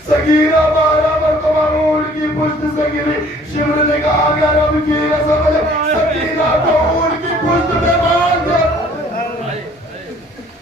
सकीना 12 मरतबा ऊंट की पुष्ट से गिरी। शिवर ने कहा अगर अब की रस्म है, सकीना को ऊंट की पुष्ट में बांध दो।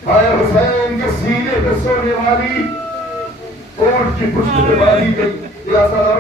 भाई हुसैन के सीने पे सोने वाली ऊंट की पुष्ट में बांधी गई।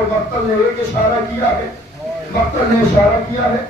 मक्तल ने एक इशारा किया है, मक्तल ने इशारा किया है,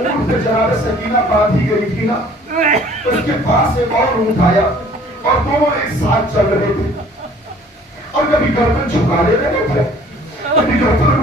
ऊंट पे जनाब सकीना बांधी गई थी ना, उसके पास एक और ऊंट आया और दोनों एक साथ चल रहे थे। और कभी गर्दन झुका ले रहे थे, कभी गर्दन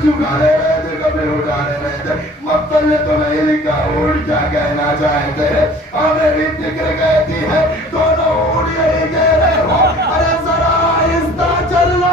झुका ले रहे थे, कभी उठा ले रहे थे। मक्तल ने तो नहीं लिखा ऊंट क्या कहना चाहते हैं, हमें भी जिक्र कहती है, दोनों ऊंट यही कह रहे हो, अरे जरा आहिस्ता चलना।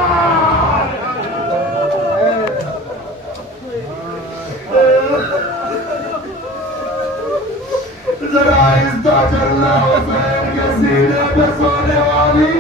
जरा आहिस्ता चलना। हुसैन के सीने पे सोने वाली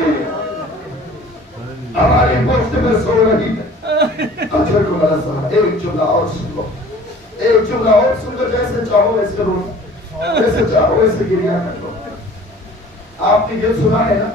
हमारी पुष्ट में सो रही है। अजर को बड़ा सा एक जुमला और सुन लो, एक जुमला और सुन लो, जैसे चाहो वैसे रो, जैसे चाहो वैसे गिरिया कर लो। आपने ये सुना है ना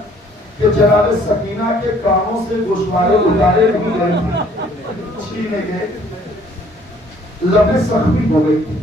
कि जनाब सकीना के कानों से गोशवारे उतारे नहीं गए, छीने गए, लबे सख्ती हो गई थी।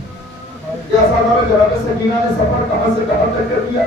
जनाब सकीना ने सफर कहां से कहां तक कर दिया,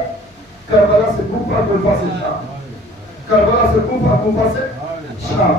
करबला से कूफा, कूफा से शाम, करबला से कूफा, कूफा से शाम।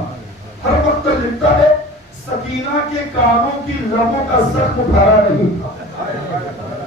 हर वक्त लिखता है सकीना के कानों की लबों का जख्म भरा नहीं था,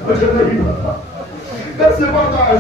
मुझे नहीं पता कैसे पता है,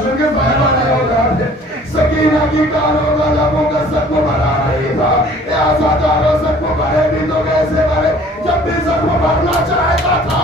सकीना की कानों का लबों का जख्म भरा नहीं था। आजादारों जख्म भरे भी तो कैसे भरे, जब भी जख्म भरना चाहता था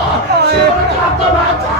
शिवर का तमाचा,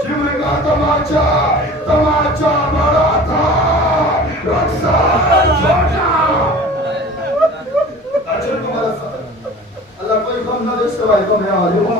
शिवर का तमाचा, तमाचा बड़ा था, रुखसार छोटा। अल्लाह कोई कम ना दे सवाई तो मैं आ जाऊं।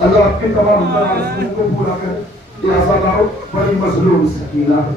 अल्लाह आपके तमाम आरज़ुओं को पूरा करे। ये आज़ादारों, बड़ी मज़लूम सकीना है,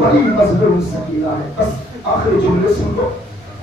बड़ी मज़लूम सकीना है। बस आखिरी जुमले सुन लो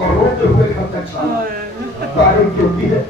और रोते हुए घर तक चलना। तारीख होती है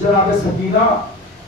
जनाब सकीना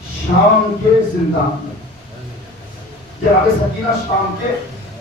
शाम के जिंदान में, जनाब सकीना शाम के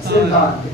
जिंदान में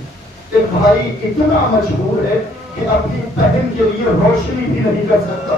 एक भाई इतना मजबूर है कि अपनी बहन के लिए रोशनी भी नहीं कर सकता,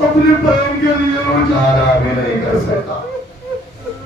अपनी बहन के लिए उजाला भी नहीं कर सकता।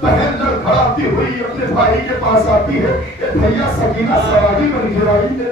बहन लड़खड़ाती हुई अपने भाई के पास आती है, भैया सकीना सवारी बन गिराई है।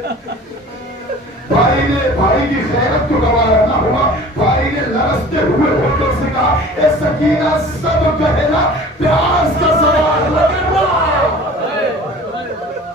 भाई की खैरत को गवारा ना हुआ, भाई ने लरसते हुए होठों से कहा, ए सकीना सब कहना प्यास का सवाल लगेगा।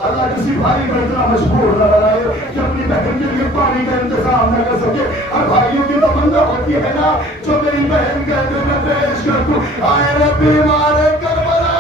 अल्लाह किसी भाई को इतना मजबूर न बनाए कि अपनी बहन के लिए पानी का इंतजाम न कर सके। और भाइयों की तमन्ना होती है ना, जो मेरी बहन कहते मैं पेश कर दूं, आए रब्बी मारे करबला।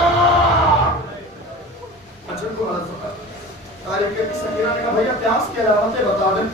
सकीना ने कहा भैया प्यास की अलामतें बता दें।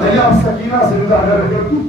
भैया अब सकीना जिंदा न रहेगी,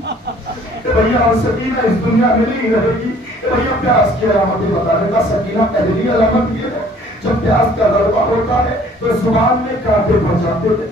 भैया अब सकीना इस दुनिया में नहीं रहेगी, भैया प्यास की अलामतें बता दें। सकीना पहली अलामत ये है, जब प्यास का गलबा होता है तो जुबान में कांटे भर जाते थे।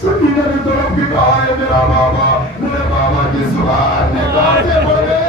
सकीना ने तरफ के कहा है मेरा बाबा, मेरे बाबा की जुबान में कांटे भर गए।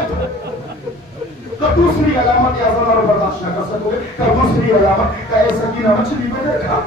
तो दूसरी अलामत और बर्दाश्त न कर सकोगे। तो दूसरी अलामत का सकीना मछली को देखा,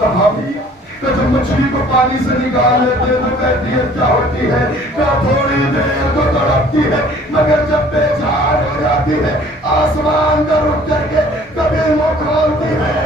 कहा भैया तो जब मछली को पानी से निकाल लेते हैं तो कहती है क्या होती है, क्या थोड़ी देर को तड़पती है, मगर जब बेजान हो जाती है आसमान का रुख करके कभी मुंह खोलती है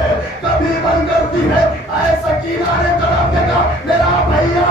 कभी बंद करती है। ऐसा किनारे तड़प देगा मेरा भैया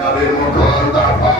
कभी मुंह खोलता था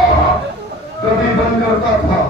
कभी बंद करता था।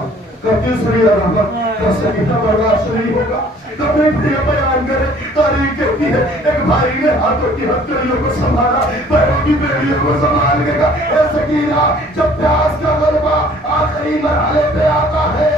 कभी श्री रहमत कैसे कितना बर्दाश्त नहीं होगा। कभी भी बयान करे तारीख कहती है एक भाई ने हाथों की हथकड़ियों को संभाला पैरों की बेड़ियों को संभाल देगा। ऐसे कीना जब प्यास का गलबा आखिरी मरहले पे आता है,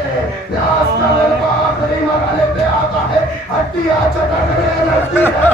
प्यास का गलबा आखिरी मरहले पे आता है, हड्डियां चटकने लगती है,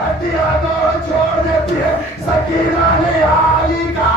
हड्डियां दौड़ छोड़ देती है। सकीना ने आली का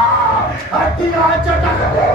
हड्डियां चटकने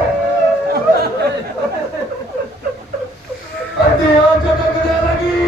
चटकने लगी।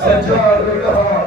सज्जाद ने कहा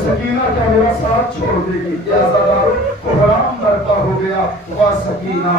सकीना क्या मेरा साथ छोड़ देगी, क्या ज़ादारो कोहराम बरपा हो गया। वाह सकीना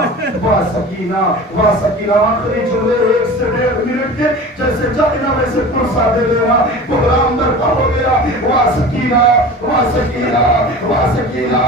वाह सकीना वाह सकीना। आखिरी जुमले 1 से 1.5 मिनट के जैसे जाना वैसे पुरसा दे लेना। कोहराम बरपा हो गया। वाह सकीना वाह सकीना वाह सकीना।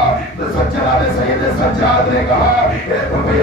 सज्जाद सैयद सज्जाद ने कहा ए पुपी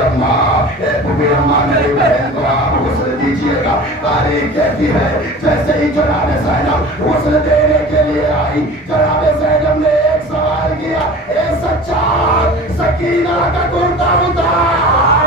अम्मा मेरी बहन को आप गुस्ल दीजिएगा। तारीख कहती है जैसे ही जनाब ज़ैनब गुस्ल देने के लिए आई जनाब ज़ैनब ने एक सवाल किया, ए सज्जाद सकीना का कुर्ता उतार।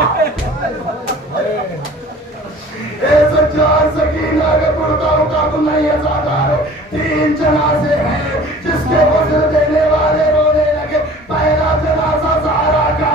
ए सज्जाद सकीना का कुर्ता उतार। तो नहीं है ज़ादारो 3 जनाजे हैं जिसके गुस्ल देने वाले रोने लगे। पहला जनाजा ज़हरा का,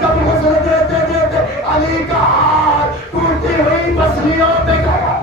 जब गुस्ल देते देते अली का हाथ टूटी हुई पसलियों पे गया।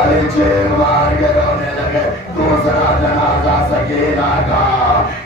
अली चीख मार के रोने लगे। दूसरा जनाजा सकीना का,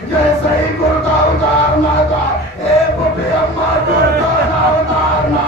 जैसे ही कुर्ता उतारना था ए पुपी अम्मा कुर्ता ना उतारना।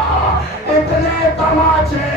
इतने तमाचे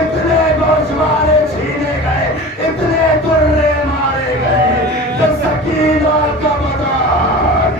इतने गोशवारे छीने गए, इतने तुर्रे मारे गए कि सकीना का बदन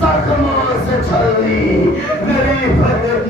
जख्मों से छलनी मेरी बहन